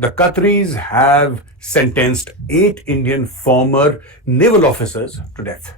The Qataris have sentenced 8 Indian former naval officers to death.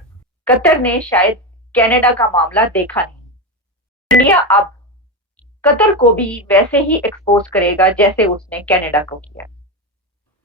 Qatar ने शायद Canada का मामला देखा नहीं। इंडिया अब कतर को भी वैसे ही एक्सपोज करेगा जैसे उसने कनाडा को किया।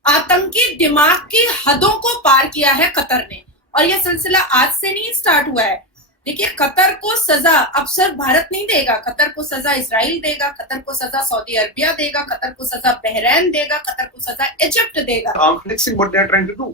आतंकी दिमाग की हदों को पार किया है कतर ने, और यह सिलसिला आज से नहीं स्टार्ट हुआ है। देखिए, कतर को सजा अब सिर्फ भारत नहीं देगा, कतर को सजा इजराइल देगा, कतर को सजा सऊदी अरबिया देगा, कतर को सजा बहरीन देगा, कतर को सजा इजिप्ट देगा। I'm flexing what they are trying to do.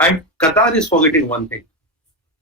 And Qatar is forgetting one thing.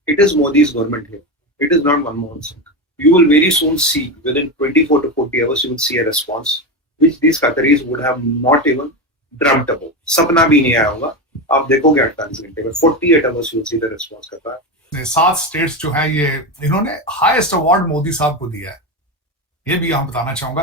It is Modi's government here. It is not Manmohan Singh. You will very soon see, within 24 to 40 hours, you will see a response which these Qataris would have not even dreamt about. सपना भी नहीं आया होगा। आप देखोगे 48 घंटे में, 48 hours you will see the response Qatar. 7 states जो है ये इन्होंने हाईएस्ट अवार्ड मोदी साहब को दिया है, ये भी हम बताना चाहूंगा।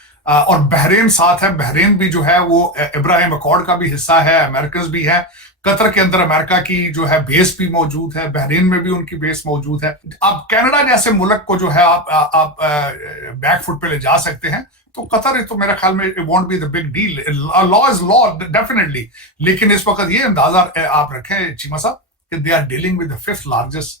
और बहरीन साथ है, बहरीन भी जो है वो इब्राहिम अकॉर्ड का भी हिस्सा है, अमेरिकन भी है। कतर के अंदर अमेरिका की जो है बेस भी मौजूद है, बहरीन में भी उनकी बेस मौजूद है। अब कनाडा जैसे मुल्क को जो है आप बैक फुट पे ले जा सकते हैं, तो कतर तो मेरे ख्याल में it won't be the big deal. Law is law definitely, लेकिन इस वक्त ये अंदाजा आप रखें चीमा साहब, they are dealing with the 5th largest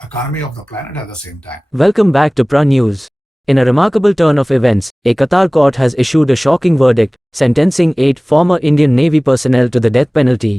economy of the planet at the same time. Welcome back to Pra News. In a remarkable turn of events, a Qatar court has issued a shocking verdict, sentencing 8 former Indian Navy personnel to the death penalty.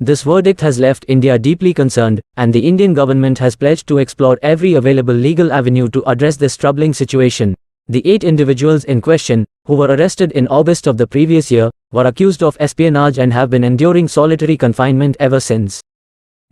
This verdict has left India deeply concerned, and the Indian government has pledged to explore every available legal avenue to address this troubling situation. The 8 individuals in question, who were arrested in August of the previous year, were accused of espionage and have been enduring solitary confinement ever since.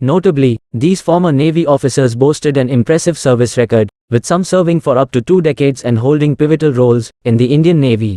Notably, these former Navy officers boasted an impressive service record, with some serving for up to 2 decades and holding pivotal roles in the Indian Navy.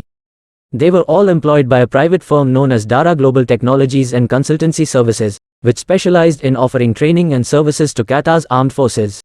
They were all employed by a private firm known as Dara Global Technologies and Consultancy Services, which specialized in offering training and services to Qatar's armed forces.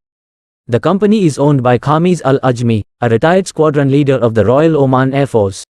The company is owned by Khamis Al-Ajmi, a retired squadron leader of the Royal Oman Air Force.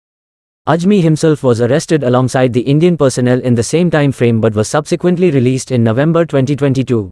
Ajmi himself was arrested alongside the Indian personnel in the same time frame but was subsequently released in November 2022.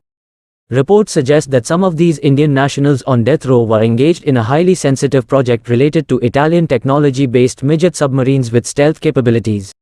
Reports suggest that some of these Indian nationals on death row were engaged in a highly sensitive project related to Italian technology-based midget submarines with stealth capabilities.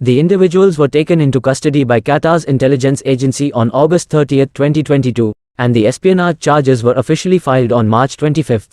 The individuals were taken into custody by Qatar's intelligence agency on August 30, 2022, and the espionage charges were officially filed on March 25.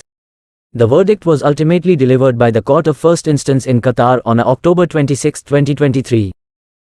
The verdict was ultimately delivered by the Court of First Instance in Qatar on October 26, 2023.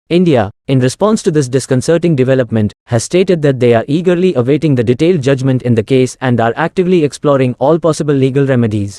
India, in response to this disconcerting development, has stated that they are eagerly awaiting the detailed judgment in the case and are actively exploring all possible legal remedies.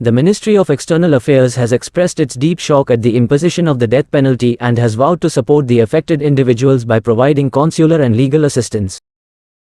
The Ministry of External Affairs has expressed its deep shock at the imposition of the death penalty and has vowed to support the affected individuals by providing consular and legal assistance.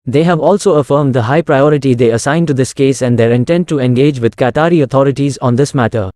They have also affirmed the high priority they assign to this case and their intent to engage with Qatari authorities on this matter.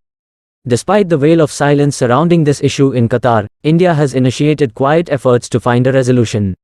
Despite the veil of silence surrounding this issue in Qatar, India has initiated quiet efforts to find a resolution.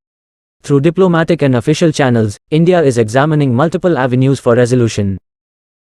Through diplomatic and official channels, India is examining multiple avenues for resolution.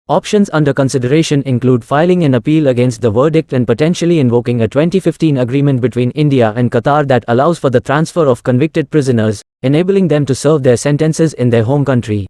Options under consideration include filing an appeal against the verdict and potentially invoking a 2015 agreement between India and Qatar that allows for the transfer of convicted prisoners, enabling them to serve their sentences in their home country.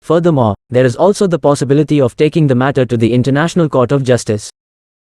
Furthermore, there is also the possibility of taking the matter to the International Court of Justice.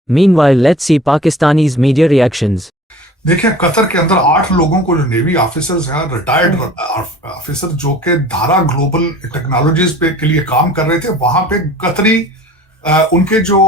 Meanwhile, let's see Pakistani's media reactions. देखिए, Qatar के अंदर 8 लोगों को जो navy officers हैं, retired officer जो कि धारा ग्लोबल टेक्नोलॉजीज पे के लिए काम कर रहे थे, वहां पे कतरी उनके जो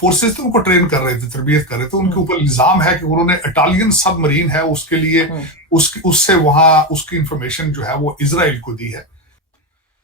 फोर्सेस थे उनको ट्रेन कर रहे थे, तरबियत कर रहे थे। उनके ऊपर इल्जाम है कि उन्होंने इटालियन सबमरीन है उसके लिए उससे वहां उसकी इंफॉर्मेशन जो है वो इजराइल को दी है।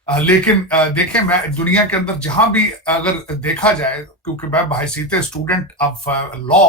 लेकिन देखें, मैं दुनिया के अंदर जहां भी अगर देखा जाए, क्योंकि मैं बहैसियत स्टूडेंट ऑफ लॉ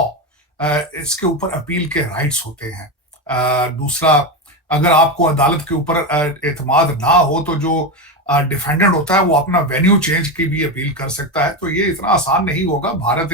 इसके ऊपर अपील के राइट्स होते हैं। दूसरा, अगर आपको अदालत के ऊपर एतमाद ना हो तो जो डिफेंडेंट होता है वो अपना वेन्यू चेंज की भी अपील कर सकता है। तो ये इतना आसान नहीं होगा। भारत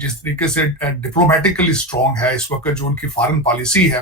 जिस तरीके से डिप्लोमेटिकली स्ट्रॉन्ग है इस वक्त, जो उनकी फॉरेन पॉलिसी है,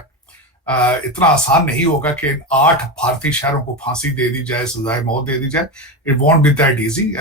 इतना आसान नहीं होगा कि 8 भारतीय शहरों को फांसी दे दी जाए, सजाए मौत दे दी जाए। It won't be that easy.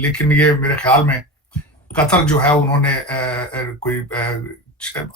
लेकिन ये मेरे ख्याल में कतर जो है उन्होंने कोई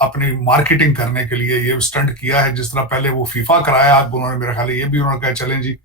अपनी मार्केटिंग करने के लिए ये स्टंट किया है। जिस तरह पहले वो फीफा कराया, अब उन्होंने मेरे ख्याल ये भी उन्होंने कहा चलें जी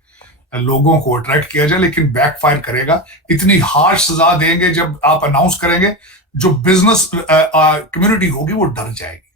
लोगों को अट्रैक्ट किया जाए, लेकिन बैकफायर करेगा। इतनी हार्श सजा देंगे जब आप अनाउंस करेंगे, जो बिजनेस कम्युनिटी होगी वो डर जाएगी।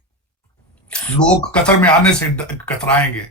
लोग कतर में आने से कतराएंगे।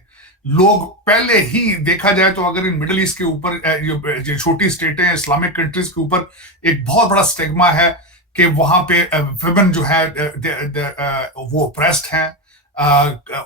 लोग पहले ही देखा जाए तो अगर इन मिडिल ईस्ट के ऊपर जो छोटी स्टेटें हैं, इस्लामिक कंट्रीज के ऊपर एक बहुत बड़ा स्टिग्मा है कि वहां पे विमेन जो है वो ऑप्रेस्ड हैं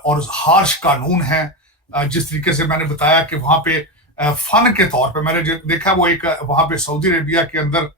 और हार्श कानून है। जिस तरीके से मैंने बताया कि वहां पे फन के तौर पे मैंने देखा, वो एक वहां पे सऊदी अरेबिया के अंदर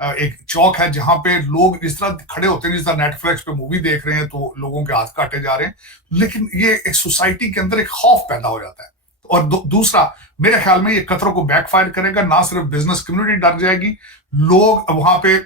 एक चौक है जहां पे लोग इस तरह खड़े होते हैं जिस तरह नेटफ्लिक्स पे मूवी देख रहे हैं तो लोगों के हाथ काटे जा रहे हैं। लेकिन ये एक सोसाइटी के अंदर एक खौफ पैदा हो जाता है। और दूसरा, मेरे ख्याल में ये कतर को बैकफायर करेगा। ना सिर्फ बिजनेस कम्युनिटी डर जाएगी, लोग वहां पे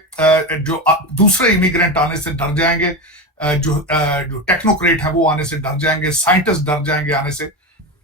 जो दूसरे इमिग्रेंट आने से डर जाएंगे, जो टेक्नोक्रेट है वो आने से डर जाएंगे, साइंटिस्ट डर जाएंगे आने से।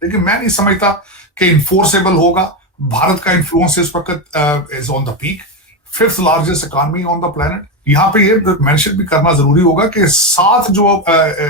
लेकिन मैं नहीं समझता कि इन्फोर्सेबल होगा। भारत का इन्फ्लुएंस इस वक्त is on the peak, 5th largest economy on the planet. यहाँ पे ये मेंशन भी करना जरूरी होगा कि 7 जो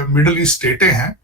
मिडिल ईस्ट स्टेटें हैं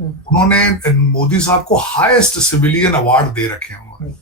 उन्होंने मोदी साहब को हाईएस्ट सिविलियन अवार्ड दे रखे हैं।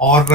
और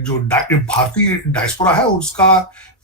जो भारतीय डायस्पोरा है उसका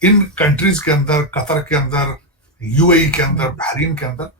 इन कंट्रीज के अंदर, कतर के अंदर, यूएई के अंदर, बहरीन के अंदर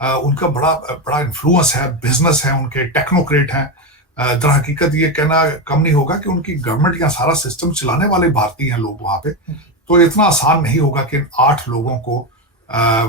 उनका बड़ा इन्फ्लुएंस है, बिजनेस है, उनके टेक्नोक्रेट हैं। दर हकीकत ये कहना कम नहीं होगा कि उनकी गवर्नमेंट या सारा सिस्टम चलाने वाले भारतीय हैं लोग वहां पे। तो इतना आसान नहीं होगा कि 8 लोगों को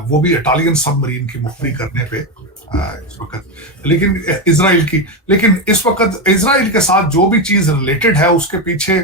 वो भी इटालियन सबमरीन की मुखबरी करने पे इस वक्त। लेकिन इस वक्त इजराइल के साथ जो भी चीज रिलेटेड है उसके पीछे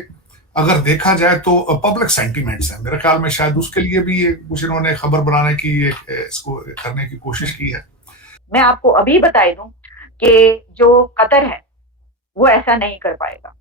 अगर देखा जाए तो पब्लिक सेंटिमेंट्स है। मेरे ख्याल में शायद उसके लिए भी ये कुछ इन्होंने खबर बनाने की, इसको करने की कोशिश की है। मैं आपको अभी बता दूं कि जो कतर है वो ऐसा नहीं कर पाएगा।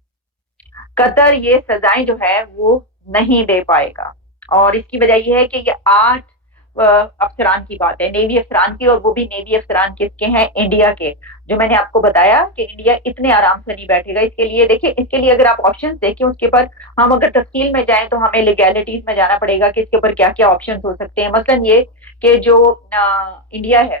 कतर ये सजाएं जो है वो नहीं दे पाएगा। और इसकी वजह यह है कि ये 8 अफसरान की बात है, नेवी अफसरान की, और वो भी नेवी अफसरान किसके हैं? इंडिया के। जो मैंने आपको बताया कि इंडिया इतने आराम से नहीं बैठेगा। इसके लिए देखिए, इसके लिए अगर आप ऑप्शंस देखें उसके ऊपर हम अगर तफसील में जाएं तो हमें लीगैलिटीज में जाना पड़ेगा कि इसके ऊपर क्या क्या ऑप्शंस हो सकते हैं। मसलन ये कि जो इंडिया है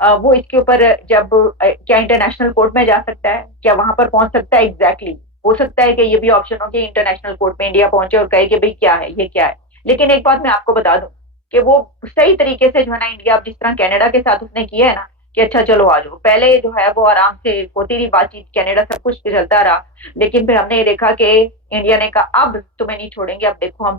वो इसके ऊपर जब क्या इंटरनेशनल कोर्ट में जा सकता है? क्या वहां पर पहुंच सकता है? एग्जैक्टली हो सकता है कि ये भी ऑप्शन हो कि इंटरनेशनल कोर्ट में इंडिया पहुंचे और कहे कि भाई क्या है, ये क्या है। लेकिन एक बात मैं आपको बता दूं कि वो सही तरीके से जो है ना, इंडिया अब जिस तरह कनाडा के साथ उसने किया है ना कि अच्छा चलो आ जाओ, पहले जो है वो आराम से होती रही बातचीत, कनाडा सब कुछ चलता रहा। लेकिन फिर हमने ये देखा कि इंडिया ने कहा अब तुम्हें नहीं छोड़ेंगे, अब देखो हम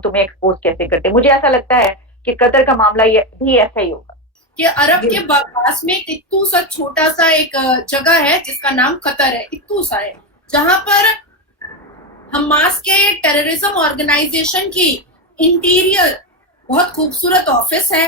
तुम्हें एक्सपोज कैसे करते हैं। मुझे ऐसा लगता है कि कतर का मामला ये भी ऐसा ही होगा कि अरब के पास में इत्तू सा छोटा सा एक जगह है जिसका नाम कतर है, इत्तू सा है, जहां पर हमास के टेररिज्म ऑर्गेनाइजेशन की इंटीरियर बहुत खूबसूरत ऑफिस है,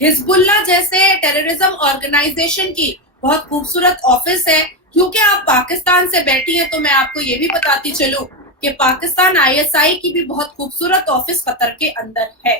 हिजबुल्लाह जैसे टेररिज्म ऑर्गेनाइजेशन की बहुत खूबसूरत ऑफिस है। क्योंकि आप पाकिस्तान से बैठी हैं तो मैं आपको ये भी बताती चलूं कि पाकिस्तान ISI की भी बहुत खूबसूरत ऑफिस कतर के अंदर है।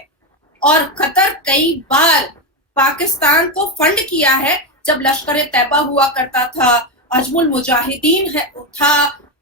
और कतर कई बार पाकिस्तान को फंड किया है। जब लश्कर तैयबा हुआ करता था, अजमुल मुजाहिदीन था,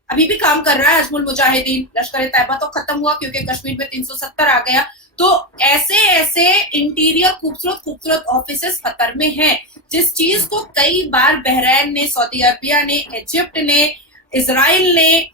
अभी भी काम कर रहा है अजमुल मुजाहिदीन। लश्कर तैयबा तो खत्म हुआ क्योंकि कश्मीर में 370 आ गया। तो ऐसे इंटीरियर खूबसूरत ऑफिसेस कतर में हैं, जिस चीज को कई बार बहरीन ने, सऊदी अरबिया ने, इजिप्ट ने, इजराइल ने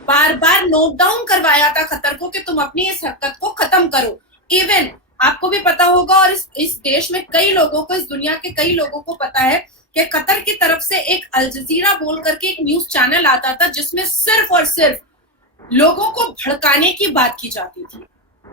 बार बार नोट डाउन करवाया था कतर को कि तुम अपनी इस हरकत को खत्म करो। इवन आपको भी पता होगा और इस देश में कई लोगों को, इस दुनिया के कई लोगों को पता है कि कतर की तरफ से एक अल जजीरा बोल करके एक न्यूज चैनल आता था जिसमें सिर्फ और सिर्फ लोगों को भड़काने की बात की जाती थी।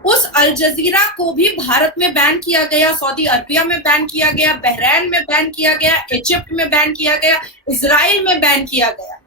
उस अल जजीरा को भी भारत में बैन किया गया, सऊदी अरबिया में बैन किया गया, बहरीन में बैन किया गया, इजिप्ट में बैन किया गया, इजराइल में बैन किया गया,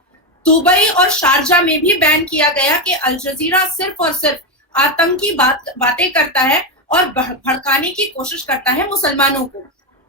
दुबई और शारजा में भी बैन किया गया कि अल जजीरा सिर्फ और सिर्फ आतंकी बातें करता है और भड़काने की कोशिश करता है मुसलमानों को।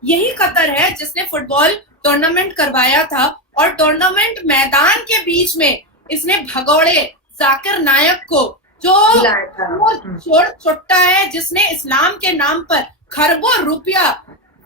यही कतर है जिसने फुटबॉल टूर्नामेंट करवाया था और टूर्नामेंट मैदान के बीच में इसने भगोड़े जाकिर नायक को, जो छोटा है, जिसने इस्लाम के नाम पर खरबों रुपया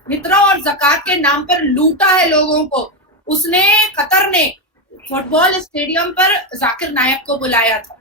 फितरा और ज़कात के नाम पर लूटा है लोगों को, उसने, कतर ने फुटबॉल स्टेडियम पर जाकिर नायक को बुलाया था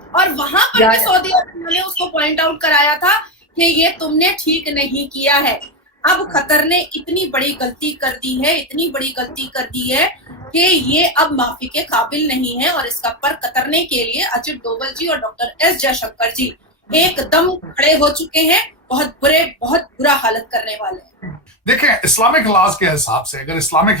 और वहां पर भी सऊदी अरब ने उसको पॉइंट आउट कराया था कि ये तुमने ठीक नहीं किया है। अब कतर ने इतनी बड़ी गलती कर दी है, इतनी बड़ी गलती कर दी है कि ये अब माफी के काबिल नहीं है। और इसका पर कतरने के लिए अजित डोवल जी और डॉक्टर एस जयशंकर जी एकदम खड़े हो चुके हैं, बहुत बुरा हालत करने वाले हैं। देखें, इस्लामिक लॉज के हिसाब से अगर इस्लामिक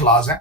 लॉज है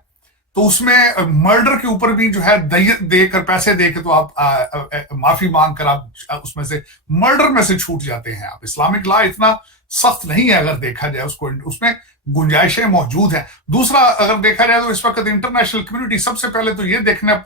तो उसमें मर्डर के ऊपर भी जो है दय्यत देकर, पैसे देकर तो आप माफी मांग कर आप उसमें से मर्डर में से छूट जाते हैं। आप इस्लामिक लॉ इतना सख्त नहीं है अगर देखा जाए, उसको उसमें गुंजाइशें मौजूद हैं। दूसरा, अगर देखा जाए तो इस वक्त इंटरनेशनल कम्युनिटी सबसे पहले तो ये देखना,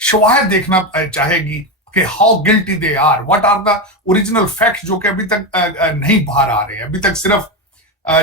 शवाहिद देखना चाहेगी कि how guilty they are, what are the original facts, जो कि अभी तक नहीं बाहर आ रहे हैं। अभी तक सिर्फ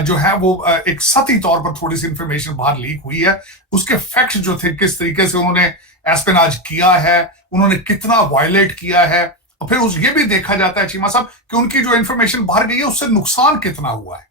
जो है वो एक सतही तौर पर थोड़ी सी इंफॉर्मेशन बाहर लीक हुई है। उसके फैक्ट्स जो थे, किस तरीके से उन्होंने एस्पेनाज किया है, उन्होंने कितना वायलेट किया है, और फिर ये भी देखा जाता है चीमा साहब कि उनकी जो इंफॉर्मेशन बाहर गई है उससे नुकसान कितना हुआ है,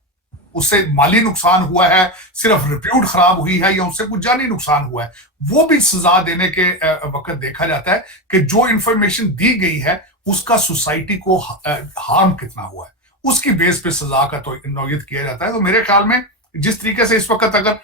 उससे माली नुकसान हुआ है, सिर्फ रिप्यूट खराब हुई है, या उससे कुछ जानी नुकसान हुआ है। वो भी सजा देने के वक्त देखा जाता है कि जो इंफॉर्मेशन दी गई है उसका सोसाइटी को हार्म कितना हुआ है, उसकी बेस पे सजा का तो नौयत किया जाता है। तो मेरे ख्याल में जिस तरीके से इस वक्त अगर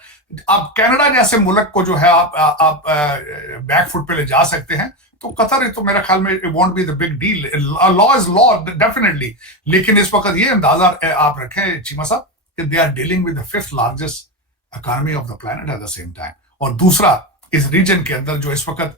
आप कनाडा जैसे मुल्क को जो है आप बैकफुट पे ले जा सकते हैं, तो कतर तो मेरे ख्याल में it won't be the big deal. Law is law definitely, लेकिन इस वक्त ये अंदाजा आप रखें चीमा साहब कि they are dealing with the 5th largest economy of the planet at the same time. और दूसरा, इस रीजन के अंदर जो इस वक्त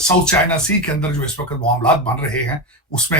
साउथ चाइना सी के अंदर जो इस वक्त मामलात बन रहे हैं, उसमें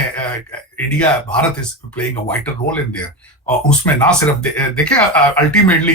India, Bharat is playing a vital role in there. और उसमें ना सिर्फ देखें, अल्टीमेटली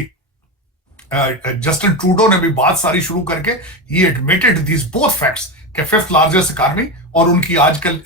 जस्टिन ट्रूडो ने भी बात सारी शुरू करके ही एडमिटेड दिस बोथ फैक्ट्स कि 5th लार्जेस्ट इकोनॉमी और उनकी आजकल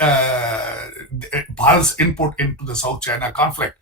Bharat input into the south China conflict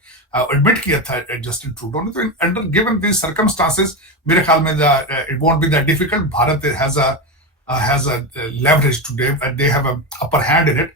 admit किया था जस्टिन ट्रूडो ने। तो अंडर गिवन दिस सर्कमस्टांसेस मेरे ख्याल में it won't be that difficult. Bharat has a leverage today, they have a upper hand in it.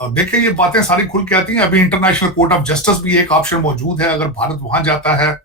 और देखिए, ये बातें सारी खुल के आती हैं। अभी इंटरनेशनल कोर्ट ऑफ जस्टिस भी एक ऑप्शन मौजूद है, अगर भारत वहां जाता है,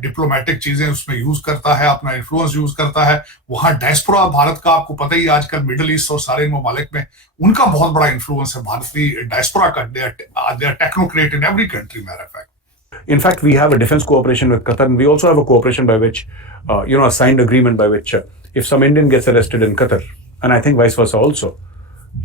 डिप्लोमेटिक चीजें उसमें यूज करता है, अपना इन्फ्लुएंस यूज करता है। वहां डायस्पोरा भारत का, आपको पता ही आजकल मिडिल ईस्ट और सारे ममालिक में उनका बहुत बड़ा इन्फ्लुएंस है, भारतीय डायस्पोरा का। They are technocrat in every country, matter of fact. In fact, we have a defense cooperation with Qatar, and we also have a cooperation by which, a signed agreement by which, if some Indian gets arrested in Qatar, and I think vice versa also,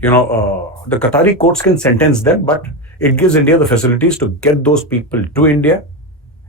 the Qatari courts can sentence them, but it gives India the facilities to get those people to India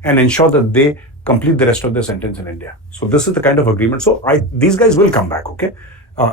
and ensure that they complete the rest of their sentence in India. So this is the kind of agreement. So these guys will come back, okay?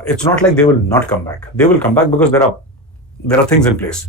It's not like they will not come back. They will come back because there are things in place.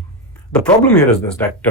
The problem here is this, that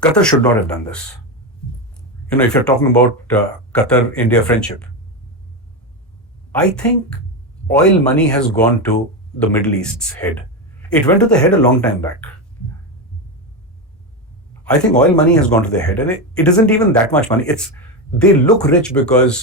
Qatar should not have done this. If you're talking about Qatar-India friendship, I think oil money has gone to the Middle East's head. It went to the head a long time back. I think oil money has gone to their head, and it isn't even that much money. They look rich because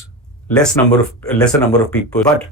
lesser number of people. But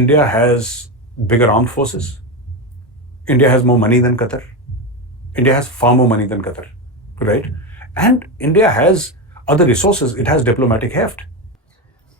India has bigger armed forces. India has more money than Qatar. India has far more money than Qatar, right? And India has other resources. It has diplomatic heft.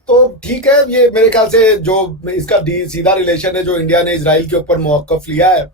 तो ठीक है, ये मेरे ख्याल से जो इसका सीधा रिलेशन है, जो इंडिया ने इजराइल के ऊपर मौक़िफ़ लिया है,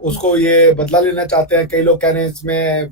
उसको ये बदला लेना चाहते हैं। कई लोग कह रहे हैं इसमें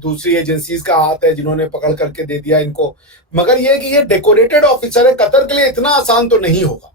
दूसरी एजेंसीज का हाथ है जिन्होंने पकड़ करके दे दिया इनको। मगर ये कि ये डेकोरेटेड ऑफिसर है, कतर के लिए इतना आसान तो नहीं होगा,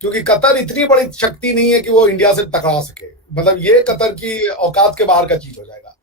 क्योंकि कतर इतनी बड़ी शक्ति नहीं है कि वो इंडिया से टकरा सके। मतलब ये कतर की औकात के बाहर का चीज हो जाएगा।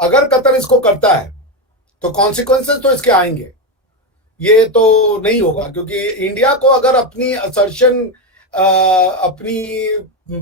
अगर कतर इसको करता है तो कॉन्सिक्वेंसेस तो इसके आएंगे, ये तो नहीं होगा। क्योंकि इंडिया को अगर अपनी असर्शन, अपनी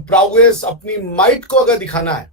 प्राउएस, अपनी माइट को अगर दिखाना है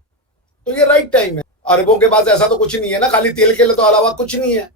तो ये राइट टाइम है। अरबों के पास ऐसा तो कुछ नहीं है ना, खाली तेल के लिए तो अलावा कुछ नहीं है,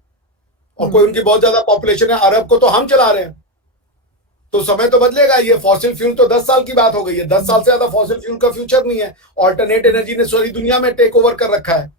और कोई उनकी बहुत ज्यादा पॉपुलेशन है। अरब को तो हम चला रहे हैं, तो समय तो बदलेगा। ये फॉसिल फ्यूल तो 10 साल की बात हो गई है, 10 साल से ज्यादा फॉसिल फ्यूल का फ्यूचर नहीं है। ऑल्टरनेट एनर्जी ने सारी दुनिया में टेक ओवर कर रखा है।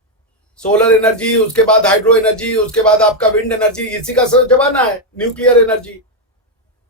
सोलर एनर्जी, उसके बाद हाइड्रो एनर्जी, उसके बाद आपका विंड एनर्जी, इसी का जमाना है। न्यूक्लियर एनर्जी,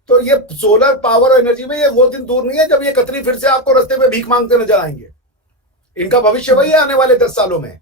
तो ये सोलर पावर और एनर्जी में ये वो दिन दूर नहीं है जब ये कतरी फिर से आपको रास्ते में भीख मांगते नजर आएंगे। इनका भविष्य वही है आने वाले 10 सालों में।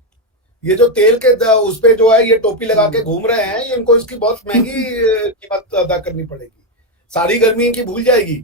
ये जो तेल के उस पे जो है ये टोपी लगा के घूम रहे हैं, ये इनको इसकी बहुत महंगी कीमत अदा करनी पड़ेगी। सारी गर्मी इनकी भूल जाएगी,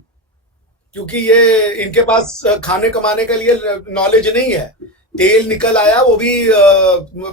क्योंकि ये इनके पास खाने कमाने के लिए नॉलेज नहीं है। तेल निकल आया, वो भी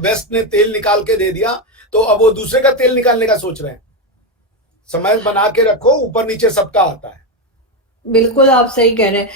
वेस्ट ने तेल निकाल के दे दिया, तो अब वो दूसरे का तेल निकालने का सोच रहे हैं। समय बना के रखो, ऊपर नीचे सबका आता है। बिल्कुल आप सही कह रहे हैं।